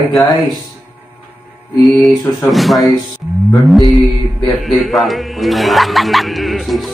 Hi guys! I-surprise birthday prank ko ng aking business.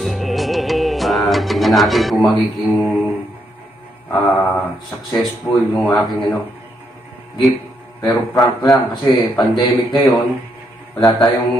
Tingnan natin kung magiging successful yung aking gift. Pero prank lang kasi pandemic ngayon. Wala tayong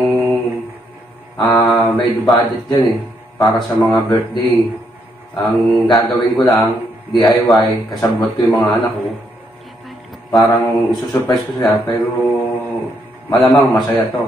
may budget dyan para sa mga birthday. Ang gagawin ko lang, DIY, kasabot ko yung mga anak ko. Parang isusurprise ko siya, pero malamang masaya to.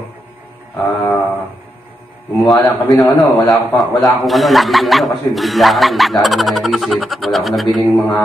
Gumawa lang kami ng wala akong nabiling kasi bigla lang naisip. Wala akong nabiling mga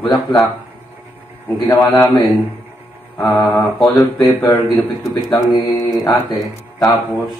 bulaklak. Ang ginawa namin, colored paper, ginupit-gupit lang ni ate. Tapos,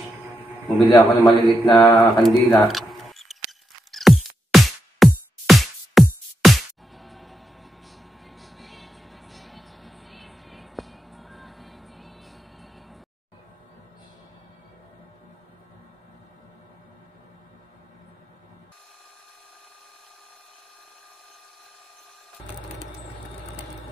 bumili ako ng maliliit na kandila.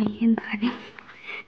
Ayun,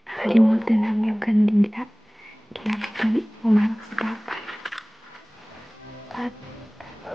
nakalimutan namin yung kandila. Kailangan umarap sa papa. At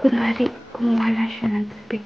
kunwari, kumuha lang siya ng tubig.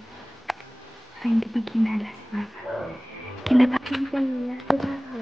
Para hindi magkinala si mama. Kinabahan ka niya. Diba ako?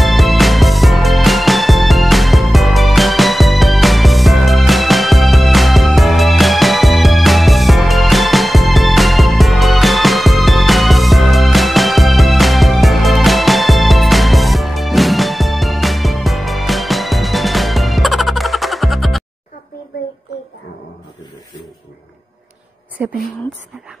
7 minutes na lang.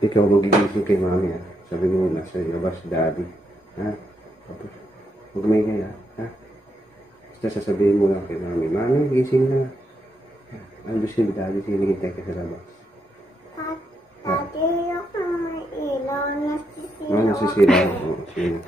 Ikaw magigising kay mami, ha? Sabi mo, nasa labas, daddy. Ha? Tapos, huwag may kaya, ha? Basta sasabihin mo lang kay mami, mami, gising na. Ano si daddy, sinigintay ka sa labas. Daddy, yung may ilaw, nasisira. Nasisira. Oo, sige.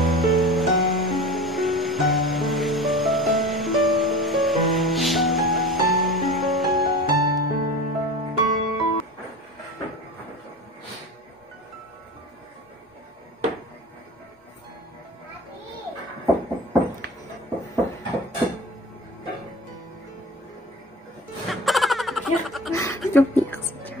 Lumiyak si Jar.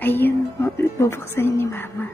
Ayun, bubuksan ni Mama.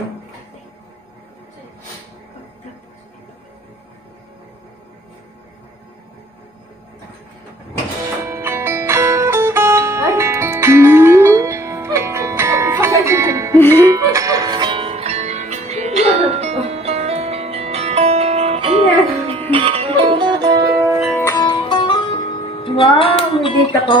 Wow, may date ako.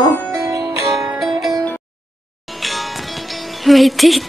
May date.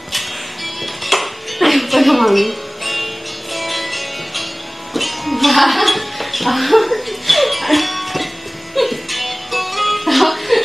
Ay, pa naman.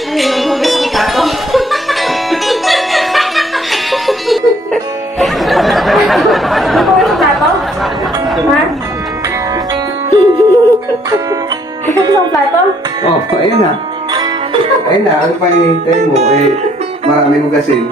Ay, maghugas ko tato. Maghugas ko tato? Ha? Maghugas ko tato? Oh, ayun na. Ayun na, ano pa hinihintay mo? Eh, marami mo gasin.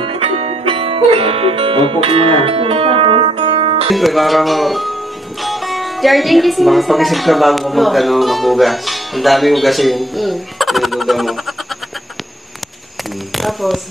Opo ko na. Siyempre, para mo... Jordan, kasi Makapag-isip ka bago mo magbugas. Ang dami mo gasin. Yung luga mo. Tapos?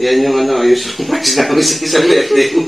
Yan yung ano, yung surprise namin sa isang birthday mo.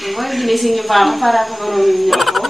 Diba, ginising niyo pa ako para pamarunong niyo ako.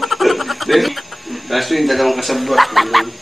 Tapos yung dalawang kasabot.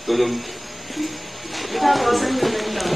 Tulog. Tapos, ano yun ito?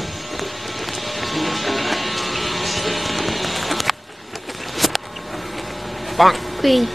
Wait.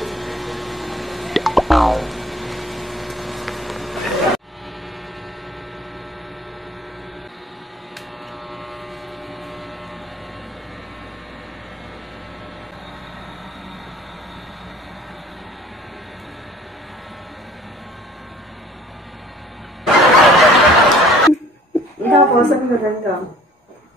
Tapos, ano yun ito?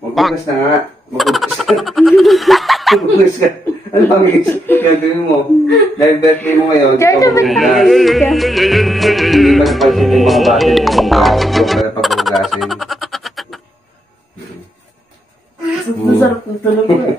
Magbugas na nga. Magbugas ka. Magbugas ka. Ano bang gagawin mo? Dahil birthday mo ngayon, ikaw magbugas. Hindi ba napansin yung mga bata yung para pagbugasin? Masarap ng tulog ko eh.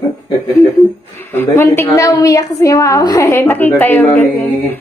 Muntik na umiyak si Mama eh. Nakita yung kasi.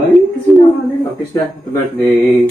Ay, Kasi na ako na. tapos na. Happy birthday.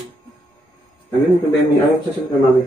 Ano yung problema? Ano yung sasagot na mami?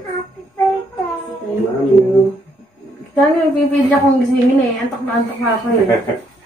Thank you. Kaya nga, nagpipid akong gisingin eh. Antok na ako eh.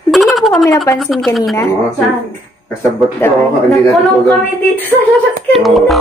Hindi niyo po kami napansin kanina. Oo, Saan? kasabot ko. Hindi Nagkulong natutulog. kami dito sa labas kanina.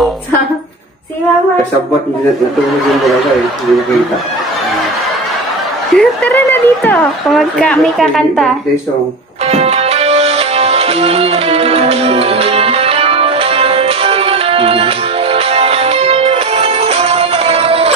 Si Mama. Kasabot, hindi natutulog yung talaga eh. Hindi nakita. Tara na dito. May kakanta. Birthday song.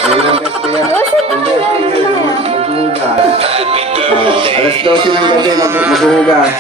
Ang birthday yan. Ang birthday yan. Magbugas. Alas 12 ng gabi, maghuhugas.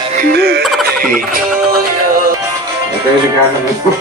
Ito yung regalo ko.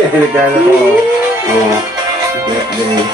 Yung regalo ko. Oh, birthday.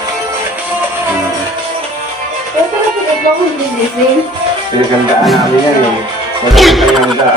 Ito na pinag ako hindi gising. Pinagandaan namin yan eh. Wala kang handa.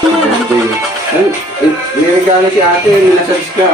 Birthday. Niregalo si ate, nilasage ka.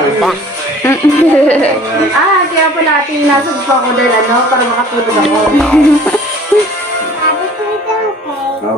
Kaya pala ating nasag pa ako dahil para makatulog ako.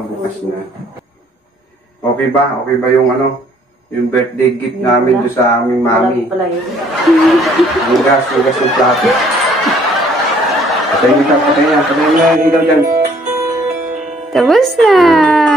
Bukas na. Okay ba? Okay ba yung yung birthday gift namin doon sa aming mami? Wala pala yun. Hugas ng plato. Patayin ka, patayin na yung ilaw dyan. Tapos na.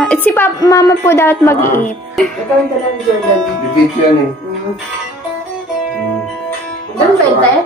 At si mama po dapat mag-iip. Ikaw yung dala ni Jordan. Dikit yan eh. Doon ba ito eh?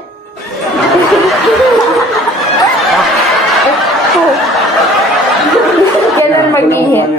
Ganun mag-iip.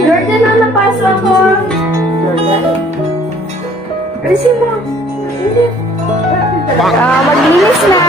Jordan, napasok ako. Jordan? Kasi mo. Maglinis na.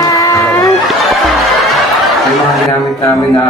Yung mga ginamit namin na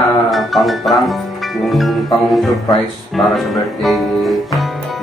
pang-prank, yung pang-surprise para sa birthday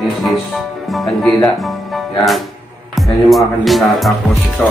ni Sis Candila. Yan. Yan yung mga kandila. Tapos ito,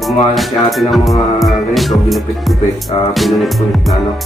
gumawa na si ate ng mga ganito, ginapit-gupit, pinulit-pulit na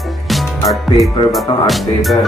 art paper ba to? Art paper.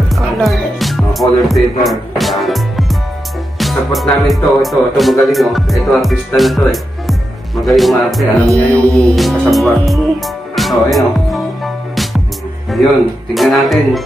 Color paper. Yan. Support namin ito magaling Ito, artista na to eh. Magaling umarte. Alam niya yung kasabwat. So, ayun Yun, tignan natin.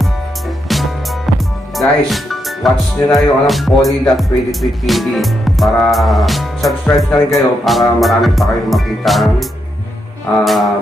Guys, watch nyo na yung Poly.23TV para subscribe na rin kayo para marami pa kayong makita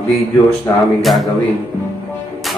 videos na aming gagawin.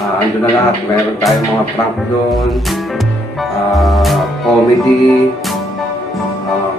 Ando na lahat. Meron tayong mga prank doon, comedy,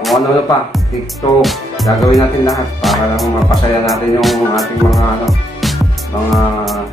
kung ano pa, TikTok. Gagawin natin lahat para lang mapasaya natin yung ating mga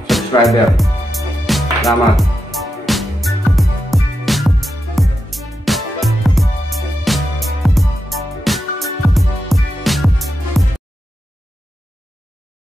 subscriber. Salamat.